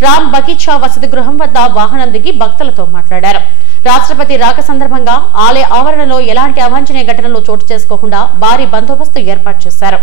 రామ్ బగీచా వసతి గృహం వద్ద వాహనం దిగి భక్తులతో మాట్లాడారు. రాష్ట్రపతి రాక సందర్భంగా ఆలయ ఆవరణలో ఎలాంటి అవాంఛనీయ ఘటనలు చోటు చేసుకోకుండా భారీ బందోబస్తు ఏర్పాటు చేశారు.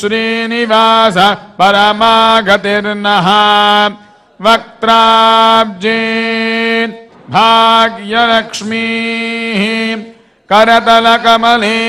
श्रीनिवास परमागतिर्नः वक्त्राब्जे भाग्यलक्ष्मीः करतलकमले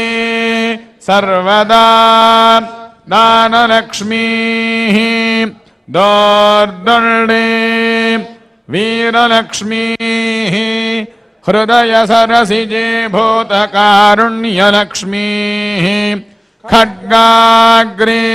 सर्वदा दानलक्ष्मीः दोर्दण्डे वीरलक्ष्मीः हृदय सरसिजे भूतकारुण्यलक्ष्मीः खड्गाग्रे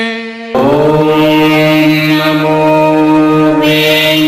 नमो वेंकटेशाय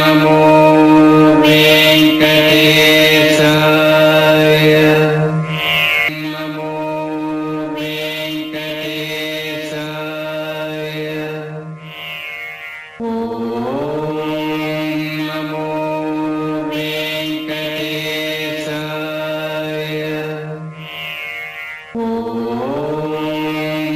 नमो वेंकटेशाय नमो वेंकटेशाय नमो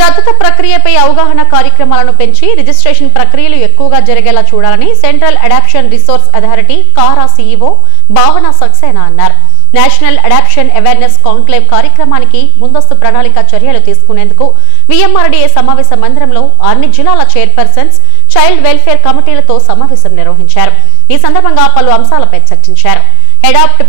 దత్తత ప్రక్రియపై అవగాహన కార్యక్రమాలను పెంచి రిజిస్ట్రేషన్ ప్రక్రియలు ఎక్కువగా జరిగేలా చూడాలని సెంట్రల్ అడాప్షన్ రిసోర్స్ అథారిటీ కారా సీఈఓ భావన సక్సేనా అన్నారు. నేషనల్ అడాప్షన్ అవేర్నెస్ కాంక్లేవ్ కార్యక్రమానికి ముందస్తు ప్రణాళిక చర్యలు తీసుకునేందుకు వీఎంఆర్డీఏ సమావేశ మందిరంలో అన్ని జిల్లాల చైర్పర్సన్స్, చైల్డ్ వెల్ఫేర్ కమిటీలతో సమావేశం నిర్వహించారు. ఈ సందర్భంగా పలు అంశాలపై చర్చించారు. అడాప్ట్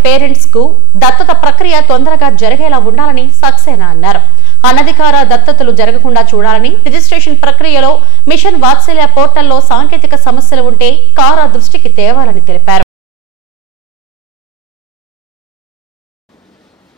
పేరెంట్స్ కు దత్తత ప్రక్రియ తొందరగా జరిగేలా ఉండాలని సక్సేనా అన్నారు. అనధికార దత్తతలు జరగకుండా చూడాలని, రిజిస్ట్రేషన్ ప్రక్రియలో మిషన్ వాత్సల్య పోర్టల్లో సాంకేతిక సమస్యలు ఉంటే కారా దృష్టికి తేవాలని తెలిపారు.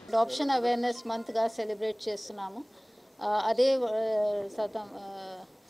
అడాప్షన్ అవేర్నెస్ మంత్గా సెలబ్రేట్ చేస్తున్నాము. అదే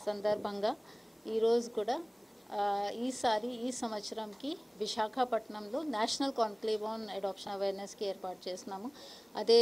సందర్భంగా ఈరోజు కూడా ఈసారి ఈ సంవత్సరంకి విశాఖపట్నంలో నేషనల్ కాన్క్లేవ్ ఆన్ అడాప్షన్ అవేర్నెస్కి ఏర్పాటు చేస్తున్నాము. అదే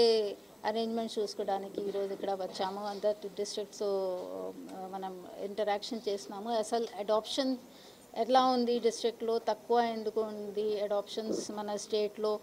అరేంజ్మెంట్ చూసుకోవడానికి ఈరోజు ఇక్కడ వచ్చాము. అందరు డిస్ట్రిక్ట్స్ మనం ఇంటరాక్షన్ చేస్తున్నాము. అసలు అడాప్షన్ ఎట్లా ఉంది డిస్ట్రిక్ట్లో, తక్కువ ఎందుకు ఉంది అడాప్షన్స్, మన స్టేట్లో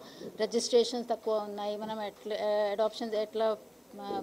రిజిస్ట్రేషన్స్ తక్కువ ఉన్నాయి, మనం ఎట్లా అడాప్షన్స్ ఎట్లా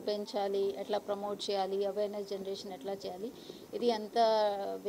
పెంచాలి, ఎట్లా ప్రమోట్ చేయాలి, అవేర్నెస్ జనరేషన్ ఎట్లా చేయాలి, ఇది అంత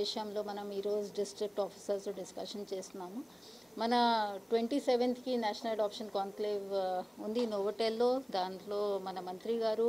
విషయంలో మనం ఈరోజు డిస్ట్రిక్ట్ ఆఫీసర్స్ డిస్కషన్ చేస్తున్నాము. మన 27కి నేషనల్ అడాప్షన్ కాన్క్లేవ్ ఉంది నోవోటెల్లో. దాంట్లో మన మంత్రి గారు,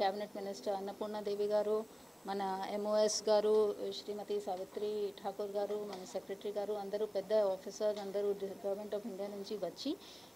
క్యాబినెట్ మినిస్టర్ అన్నపూర్ణాదేవి గారు, మన ఎంఓఎస్ గారు శ్రీమతి సావిత్రి ఠాకూర్ గారు, మన సెక్రటరీ గారు, అందరూ పెద్ద ఆఫీసర్స్ అందరూ గవర్నమెంట్ ఆఫ్ ఇండియా నుంచి వచ్చి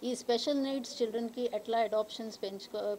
ఈ స్పెషల్ నీడ్స్ చిల్డ్రన్కి ఎట్లా అడాప్షన్స్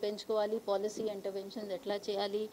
పెంచుకోవాలి, పాలసీ ఇంటర్వెన్షన్స్ ఎట్లా చేయాలి,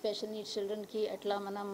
స్పెషల్ నీడ్స్ చిల్డ్రన్కి ఎట్లా మనం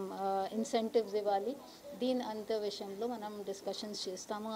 ఇన్సెంటివ్స్ ఇవ్వాలి, దీని అంత విషయంలో మనం డిస్కషన్స్ చేస్తాము.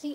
See,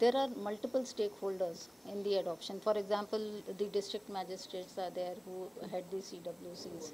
there are multiple stakeholders in the adoption. For example, the district magistrates are there who head the CWCs.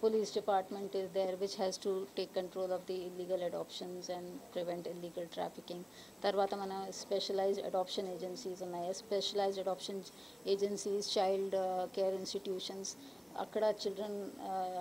police department is there which has to take control of the illegal adoptions and prevent illegal trafficking. Tarvata mana specialized adoption agencies unnai. Specialized adoption agencies, child care institutions, akkada children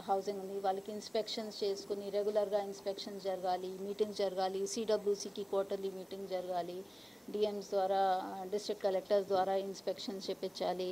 housing undi, valaki inspections cheskoni regular ga inspections jaragali, meetings jaragali, CWC ki quarterly meeting jaragali, DMs dwara district collectors dwara inspections chepichali,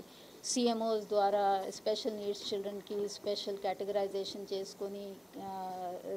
CMOs ద్వారా special needs చిల్డ్రన్కి special categorisation చేసుకొని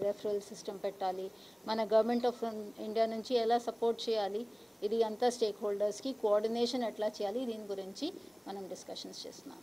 referral system పెట్టాలి. మన government of India నుంచి ఎలా support చేయాలి, ఇది అంతా stake హోల్డర్స్కి coordination ఎట్లా చేయాలి, దీని గురించి మనం డిస్కషన్స్ చేస్తున్నాం.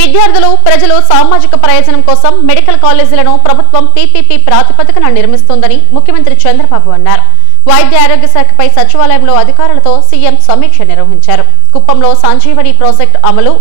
విద్యార్థులు ప్రజలు సామాజిక ప్రయోజనం కోసం మెడికల్ కాలేజీలను ప్రభుత్వం పీపీపీ ప్రాతిపదికన నిర్మిస్తోందని ముఖ్యమంత్రి చంద్రబాబు అన్నారు. వైద్య ఆరోగ్య శాఖపై సచివాలయంలో అధికారులతో సీఎం సమీక్ష నిర్వహించారు. కుప్పంలో సంజీవని ప్రాజెక్టు అమలు,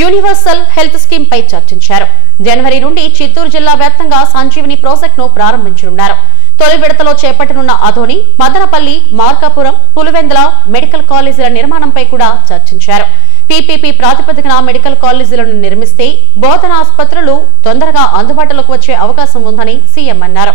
యూనివర్సల్ హెల్త్ స్కీమ్ పై చర్చించారు. జనవరి నుండి చిత్తూరు జిల్లా వ్యాప్తంగా సంజీవని ప్రాజెక్టును ప్రారంభించనున్నారు. తొలి విడతలో చేపట్టనున్న అధోని, మదనపల్లి, మార్కాపురం, పులివెందుల మెడికల్ కాలేజీల నిర్మాణంపై కూడా చర్చించారు. పీపీపీ ప్రాతిపదికన మెడికల్ కాలేజీలను నిర్మిస్తే బోధనా ఆసుపత్రులు తొందరగా అందుబాటులోకి వచ్చే అవకాశం ఉందని సీఎం అన్నారు.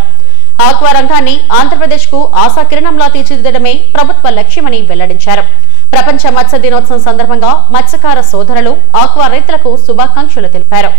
ఆక్వా రంగాన్ని ఆంధ్రప్రదేశ్ కు ఆశాకిరణంలా తీర్చిదిద్దడమే ప్రభుత్వ లక్ష్యమని వెల్లడించారు. ప్రపంచ మత్స్య దినోత్సవం సందర్భంగా మత్స్యకార సోదరులు, ఆక్వా రైతులకు శుభాకాంక్షలు తెలిపారు.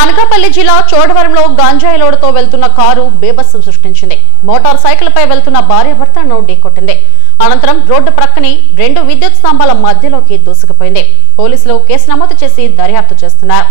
అనకాపల్లి జిల్లా చోడవరంలో గంజాయి లోడుతో వెళ్తున్న కారు బేబస్సు సృష్టించింది. మోటార్ సైకిల్ పై వెళ్తున్న భార్యాభర్తలను ఢీకొట్టింది. అనంతరం రోడ్డు ప్రక్కనే 2 విద్యుత్ స్తంభాల మధ్యలోకి దూసుకుపోయింది. పోలీసులు కేసు నమోదు చేసి దర్యాప్తు చేస్తున్నారు.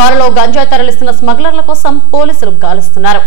కారులో గంజాయి తరలిస్తున్న స్మగ్లర్ల కోసం పోలీసులు గాలిస్తున్నారు.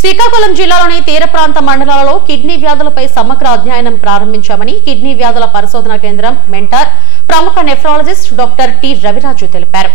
శ్రీకాకుళం జిల్లాలోని తీర ప్రాంత మండలాలలో కిడ్నీ వ్యాధులపై సమగ్ర అధ్యయనం ప్రారంభించామని కిడ్నీ వ్యాధుల పరిశోధన కేంద్రం మెంటర్, ప్రముఖ నెఫ్రాలజిస్ట్ డాక్టర్ టి రవిరాజు తెలిపారు.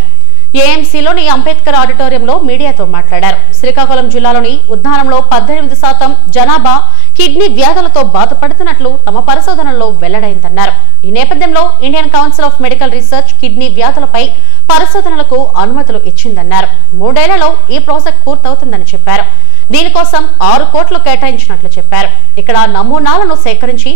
ఏఎంసీలోని అంబేద్కర్ ఆడిటోరియంలో మీడియాతో మాట్లాడారు. శ్రీకాకుళం జిల్లాలోని ఉద్దానంలో 18% జనాభా కిడ్నీ వ్యాధులతో బాధపడుతున్నట్లు తమ పరిశోధనలో వెల్లడైందన్నారు. ఈ నేపథ్యంలో Indian Council of Medical Research kidney వ్యాధులపై పరిశోధనలకు అనుమతులు ఇచ్చిందన్నారు. 3 ఏళ్లలో ఈ ప్రాజెక్ట్ పూర్తవుతుందని చెప్పారు. దీనికోసం 6 కోట్లు కేటాయించినట్లు చెప్పారు. ఇక్కడ నమూనాలను సేకరించి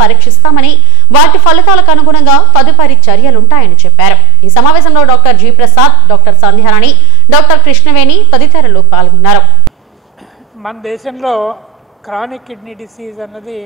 పరీక్షిస్తామని, వాటి ఫలితాలకు అనుగుణంగా తదుపరి చర్యలుంటాయని చెప్పారు. ఈ సమావేశంలో doctor G Prasad, doctor Sandhyarani, doctor Krishnaveni తదితరులు పాల్గొన్నారు. మన దేశంలో క్రానిక్ కిడ్నీ డిసీజ్ అన్నది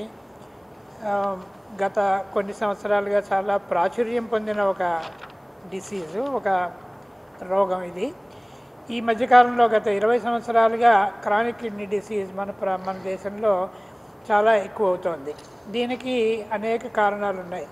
గత కొన్ని సంవత్సరాలుగా చాలా ప్రాచుర్యం పొందిన ఒక డిసీజు, ఒక రోగం. ఇది ఈ మధ్యకాలంలో గత 20 సంవత్సరాలుగా క్రానిక్ కిడ్నీ డిసీజ్ మన దేశంలో చాలా ఎక్కువ అవుతోంది. దీనికి అనేక కారణాలు ఉన్నాయి.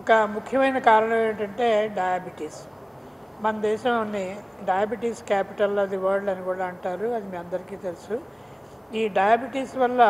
ఒక ముఖ్యమైన కారణం ఏంటంటే డయాబెటీస్. మన దేశాన్ని diabetes capital of the world అని కూడా అంటారు, అది మీ అందరికీ తెలుసు. ఈ డయాబెటీస్ వల్ల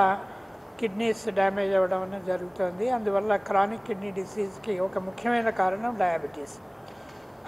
కిడ్నీస్ డ్యామేజ్ అవ్వడం అనేది జరుగుతుంది. అందువల్ల క్రానిక్ కిడ్నీ డిసీజ్కి ఒక ముఖ్యమైన కారణం డయాబెటీస్.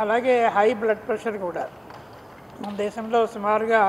అలాగే హై బ్లడ్ ప్రెషర్ కూడా. మన దేశంలో సుమారుగా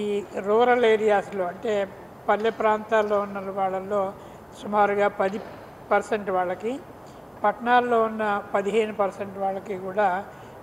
ఈ రూరల్ ఏరియాస్లో, అంటే పల్లె ప్రాంతాల్లో ఉన్న వాళ్ళల్లో సుమారుగా 10% వాళ్ళకి, పట్టణాల్లో ఉన్న 15% వాళ్ళకి కూడా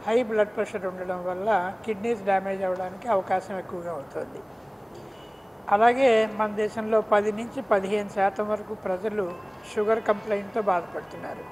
హై బ్లడ్ ప్రెషర్ ఉండడం వల్ల కిడ్నీస్ డ్యామేజ్ అవ్వడానికి అవకాశం ఎక్కువగా అవుతుంది. అలాగే మన దేశంలో 10 నుంచి 15% వరకు ప్రజలు షుగర్ కంప్లైంట్తో బాధపడుతున్నారు.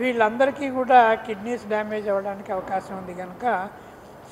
వీళ్ళందరికీ కూడా కిడ్నీస్ డ్యామేజ్ అవ్వడానికి అవకాశం ఉంది కనుక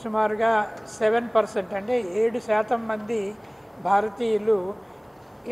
సుమారుగా 7%, అంటే 7% మంది భారతీయులు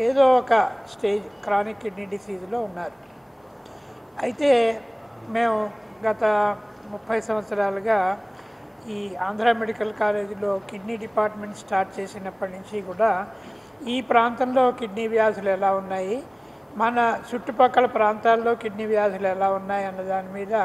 ఏదో ఒక స్టేజ్ క్రానిక్ కిడ్నీ డిసీజ్లో ఉన్నారు. అయితే మేము గత 30 సంవత్సరాలుగా ఈ ఆంధ్ర మెడికల్ కాలేజీలో కిడ్నీ డిపార్ట్మెంట్ స్టార్ట్ చేసినప్పటి నుంచి కూడా ఈ ప్రాంతంలో కిడ్నీ వ్యాధులు ఎలా ఉన్నాయి, మన చుట్టుపక్కల ప్రాంతాల్లో కిడ్నీ వ్యాధులు ఎలా ఉన్నాయి అన్న దాని మీద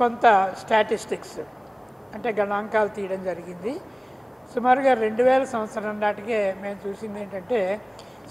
కొంత స్టాటిస్టిక్స్, అంటే గణాంకాలు తీయడం జరిగింది. సుమారుగా 2000 సంవత్సరం నాటికే మేము చూసింది ఏంటంటే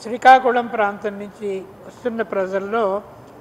శ్రీకాకుళం ప్రాంతం నుంచి వస్తున్న ప్రజల్లో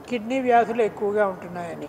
కిడ్నీ వ్యాధులు ఎక్కువగా ఉంటున్నాయని.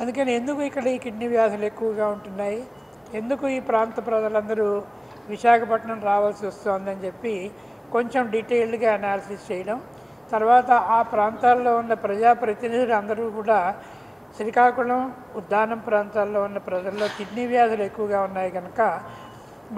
అందుకని ఎందుకు ఇక్కడ ఈ కిడ్నీ వ్యాధులు ఎక్కువగా ఉంటున్నాయి, ఎందుకు ఈ ప్రాంత ప్రజలందరూ విశాఖపట్నం రావాల్సి వస్తుందని చెప్పి కొంచెం డీటెయిల్డ్గా అనాలిసిస్ చేయడం, తర్వాత ఆ ప్రాంతాల్లో ఉన్న ప్రజాప్రతినిధులు అందరూ కూడా శ్రీకాకుళం ఉద్దానం ప్రాంతాల్లో ఉన్న ప్రజల్లో కిడ్నీ వ్యాధులు ఎక్కువగా ఉన్నాయి కనుక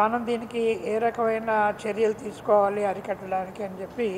మనం దీనికి ఏ రకమైన చర్యలు తీసుకోవాలి అరికట్టడానికి అని చెప్పి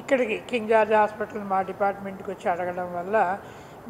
ఇక్కడికి కింగ్ జార్జ్ హాస్పిటల్ మా డిపార్ట్మెంట్కి వచ్చి అడగడం వల్ల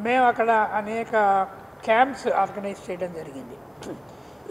మేము అక్కడ అనేక క్యాంప్స్ ఆర్గనైజ్ చేయడం జరిగింది.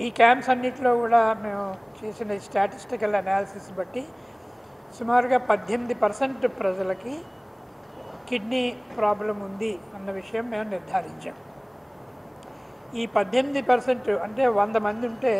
ఈ క్యాంప్స్ అన్నింటిలో కూడా మేము చేసిన స్టాటిస్టికల్ అనాలిసిస్ బట్టి సుమారుగా 18% ప్రజలకి కిడ్నీ ప్రాబ్లం ఉంది అన్న విషయం మేము నిర్ధారించాం. ఈ 18% అంటే 100 మంది ఉంటే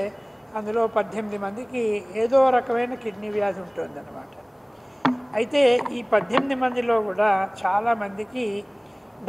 అందులో 18 మందికి ఏదో రకమైన కిడ్నీ వ్యాధి ఉంటుందన్నమాట. అయితే ఈ 18 మందిలో కూడా చాలామందికి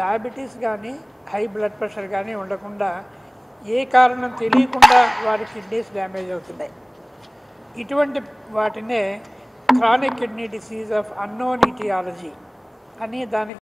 డయాబెటీస్ కానీ హై బ్లడ్ ప్రెషర్ కానీ ఉండకుండా ఏ కారణం తెలియకుండా వారి కిడ్నీస్ డ్యామేజ్ అవుతున్నాయి. ఇటువంటి వాటినే chronic kidney disease of unknown etiology అని దానికి.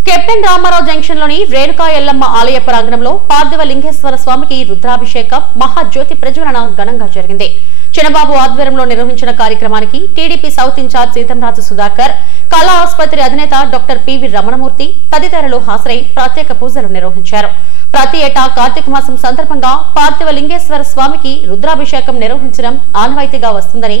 కెప్టెన్ రామారావు జంక్షన్లోని రేణుకా ఎల్లమ్మ ఆలయ ప్రాంగణంలో పార్థివ లింగేశ్వర స్వామికి రుద్రాభిషేకం మహాజ్యోతి ప్రజ్వలన ఘనంగా జరిగింది. చిన్నబాబు ఆధ్వర్యంలో నిర్వహించిన కార్యక్రమానికి TDP south in-charge Seethamraju Sudhakar, Kala ఆసుపత్రి అధినేత డాక్టర్ పివి రమణమూర్తి తదితరులు హాజరై ప్రత్యేక పూజలు నిర్వహించారు. ప్రతి ఏటా కార్తీక మాసం సందర్భంగా పార్థివ లింగేశ్వర స్వామికి రుద్రాభిషేకం నిర్వహించడం ఆనవాయితీగా వస్తుందని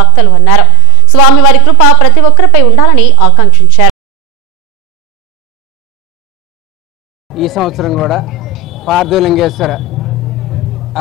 వక్తలు అన్నారు. స్వామివారి కృప ప్రతి ఒక్కరిపై ఉండాలని ఆకాంక్షించారు. ఈ సంవత్సరం కూడా పార్థివ లింగేశ్వర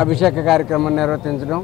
అభిషేక కార్యక్రమం నిర్వర్తించడం,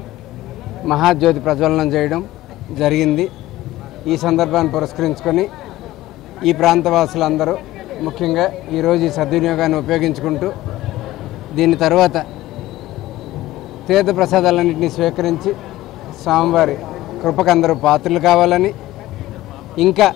మహాజ్యోతి ప్రజ్వలనం చేయడం జరిగింది. ఈ సందర్భాన్ని పురస్కరించుకొని ఈ ప్రాంతవాసులందరూ ముఖ్యంగా ఈరోజు ఈ సద్వినియోగాన్ని ఉపయోగించుకుంటూ దీని తర్వాత తీర్థప్రసాదాలన్నింటినీ స్వీకరించి స్వామివారి కృపకందరూ పాత్రలు కావాలని, ఇంకా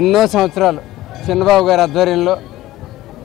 ఎన్నో సంవత్సరాలు చిన్నబాబు గారి ఆధ్వర్యంలో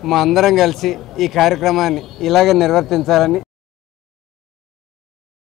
మా అందరం కలిసి ఈ కార్యక్రమాన్ని ఇలాగే నిర్వర్తించాలని.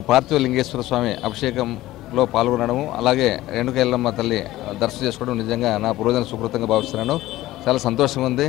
పార్థివ లింగేశ్వర స్వామి అభిషేకంలో పాల్గొనడము, అలాగే రేణుక ఎల్లమ్మ తల్లి దర్శనం చేసుకోవడం నిజంగా నా పూర్వజన సుకృతంగా భావిస్తున్నాను. చాలా సంతోషంగా ఉంది.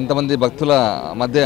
ఇంతమంది భక్తుల మధ్య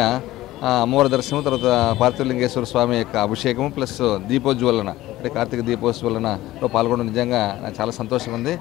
అమ్మవారి దర్శనం, తర్వాత పార్థివ లింగేశ్వర స్వామి యొక్క అభిషేకం ప్లస్ దీపోజ్వలన అంటే కార్తీక దీపోజ్వలనలో పాల్గొనడం నిజంగా నాకు చాలా సంతోషంగా ఉంది.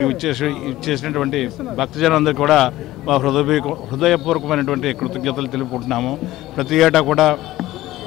ఇచ్చేసినటువంటి భక్తజనందరూ కూడా మా హృదయపూర్వకమైనటువంటి కృతజ్ఞతలు తెలుపుకుంటున్నాము. ప్రతి ఏటా కూడా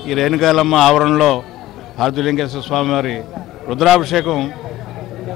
ఈ రేణుకాయలమ్మ ఆవరణలో పార్థివ లింగేశ్వర స్వామి వారి రుద్రాభిషేకం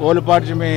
పోలిపాడ్యమి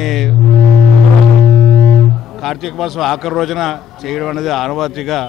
కార్తీక మాసం ఆఖరి రోజున చేయడం అనేది ఆనవాయితీగా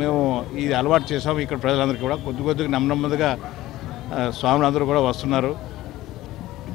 మేము ఇది అలవాటు చేసాము. ఇక్కడ ప్రజలందరికీ కూడా కొద్దిగా నెమ్మదిగా స్వాములందరూ కూడా వస్తున్నారు.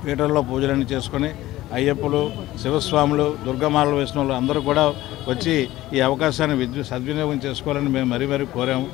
పీఠంలో పూజలన్నీ చేసుకొని అయ్యప్పలు, శివస్వాములు, దుర్గమాలలు వేసిన వాళ్ళు అందరూ కూడా వచ్చి ఈ అవకాశాన్ని సద్వినియోగం చేసుకోవాలని మేము మరీ కోరాము.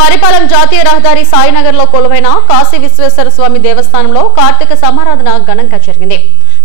మరిపాలెం జాతీయ రహదారి సాయినగర్ లో కొలువైన కాశీ విశ్వేశ్వర స్వామి దేవస్థానంలో కార్తీక సమారాధన ఘనంగా జరిగింది.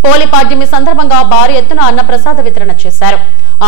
పోలిపాడ్యమి సందర్భంగా భారీ ఎత్తున అన్నప్రసాద వితరణ చేశారు.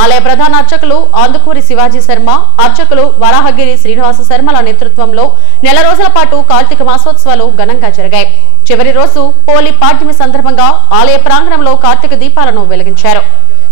ఆలయ ప్రధాన అర్చకులు ఆందుకూరి శివాజీ శర్మ, అర్చకులు వరాహగిరి శ్రీనివాస శర్మల నేతృత్వంలో నెల రోజుల పాటు కార్తీక మాసోత్సవాలు ఘనంగా జరిగాయి. చివరి రోజు పోలిపాడ్యమి సందర్భంగా ఆలయ ప్రాంగణంలో కార్తీక దీపాలను వెలిగించారు.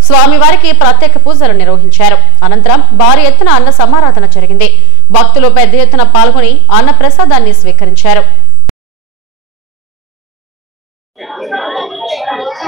స్వామివారికి ప్రత్యేక పూజలు నిర్వహించారు. అనంతరం భారీ ఎత్తున అన్న సమారాధన జరిగింది. భక్తులు పెద్ద ఎత్తున పాల్గొని అన్న ప్రసాదాన్ని స్వీకరించారు.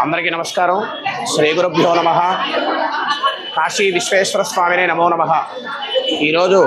అందరికీ నమస్కారం. శ్రీ గురుభ్యో నమః. కాశీ విశ్వేశ్వర స్వామినే నమో నమః. ఈరోజు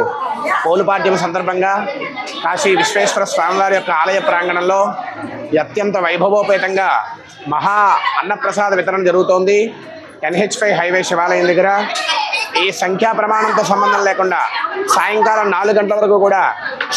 పోలుపాడ్యం సందర్భంగా కాశీ విశ్వేశ్వర స్వామివారి యొక్క ఆలయ ప్రాంగణంలో అత్యంత వైభవోపేతంగా మహా అన్నప్రసాద వితరణ జరుగుతోంది. NH5 హైవే శివాలయం దగ్గర ఈ సంఖ్యా ప్రమాణంతో సంబంధం లేకుండా సాయంకాలం 4 గంటల వరకు కూడా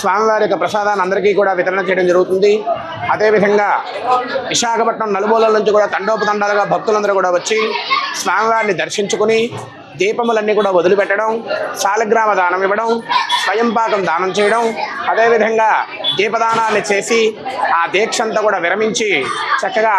స్వామివారి యొక్క ప్రసాదాన్ని అందరికీ కూడా వితరణ చేయడం జరుగుతుంది. అదేవిధంగా విశాఖపట్నం నలుమూలల నుంచి కూడా తండోపతండాలుగా భక్తులందరూ కూడా వచ్చి స్వామివారిని దర్శించుకుని దీపములన్నీ కూడా వదిలిపెట్టడం, శాలగ్రామ దానం ఇవ్వడం, స్వయంపాకం దానం చేయడం, అదేవిధంగా దీపదానాన్ని చేసి ఆ దీక్ష అంతా కూడా విరమించి చక్కగా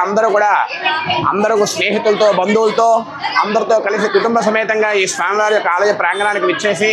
అందరూ స్నేహితులతో బంధువులతో అందరితో కలిసి కుటుంబ సమేతంగా ఈ స్వామివారి యొక్క ఆలయ ప్రాంగణానికి విచ్చేసి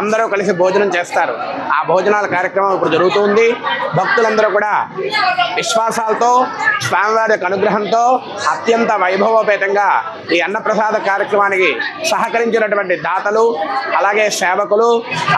అందరూ కలిసి భోజనం చేస్తారు. ఆ భోజనాల కార్యక్రమం ఇప్పుడు జరుగుతుంది. భక్తులందరూ కూడా విశ్వాసాలతో స్వామివారి యొక్క అనుగ్రహంతో అత్యంత వైభవోపేతంగా ఈ అన్నప్రసాద కార్యక్రమానికి సహకరించినటువంటి దాతలు, అలాగే సేవకులు,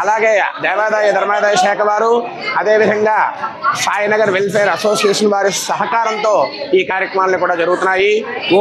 అలాగే దేవాదాయ ధర్మాదాయ శాఖ వారు, అదేవిధంగా సాయినగర్ వెల్ఫేర్ అసోసియేషన్ వారి సహకారంతో ఈ కార్యక్రమాలు కూడా జరుగుతున్నాయి.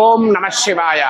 ఓం నమః శివాయ.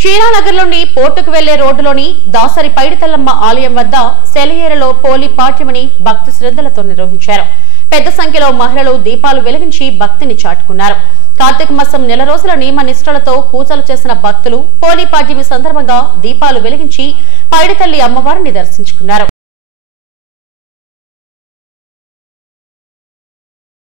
శ్రీరానగర్లోని పోర్టుకు వెళ్లే రోడ్డులోని దాసరి పైడితల్లమ్మ ఆలయం వద్ద సెలయేరులో పోలి పాఠ్యమని భక్తి శ్రద్ధలతో నిర్వహించారు. పెద్ద సంఖ్యలో మహిళలు దీపాలు వెలిగించి భక్తిని చాటుకున్నారు. కార్తీక మాసం నెల రోజుల నియమ నిష్ఠలతో పూజలు చేసిన భక్తులు పోలి పాడ్యమి సందర్భంగా దీపాలు వెలిగించి పైడితల్లి అమ్మవారిని దర్శించుకున్నారు.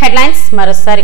హెడ్లైన్స్ మరోసారి.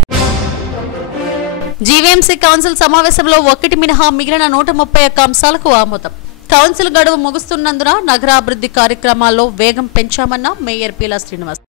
జీవీఎంసీ కౌన్సిల్ సమావేశంలో ఒకటి మినహా మిగిలిన 131 అంశాలకు ఆమోదం. కౌన్సిల్ గడువు ముగుస్తున్నందున నగరాభివృద్ధి కార్యక్రమాల్లో వేగం పెంచామన్న మేయర్ పీలా శ్రీనివాస్.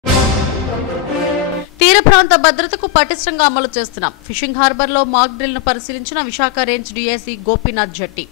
తీర ప్రాంత భద్రతకు పటిష్టంగా అమలు చేస్తున్నాం. ఫిషింగ్ హార్బర్ లో మాక్ డ్రిల్ ను పరిశీలించిన విశాఖ రేంజ్ డీఐసీ గోపీనాథ్ జట్టి.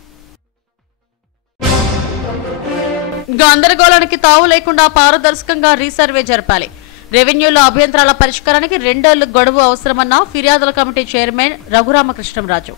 గందరగోళానికి తావు లేకుండా పారదర్శకంగా రీసర్వే జరపాలి. రెవెన్యూలో అభ్యంతరాల పరిష్కారానికి 2 ఏళ్ల గడువు అవసరమన్న ఫిర్యాదుల కమిటీ చైర్మన్ రఘురామకృష్ణంరాజు.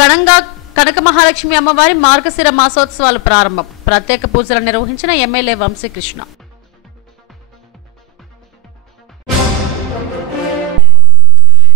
ఘనంగా కనక మహాలక్ష్మి అమ్మవారి మార్గశిర మాసోత్సవాలు ప్రారంభం. ప్రత్యేక పూజలు నిర్వహించిన ఎమ్మెల్యే వంశీకృష్ణ.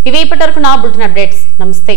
ఇవి ఇప్పటివరకు నా బులెటిన్ అప్డేట్స్. నమస్తే.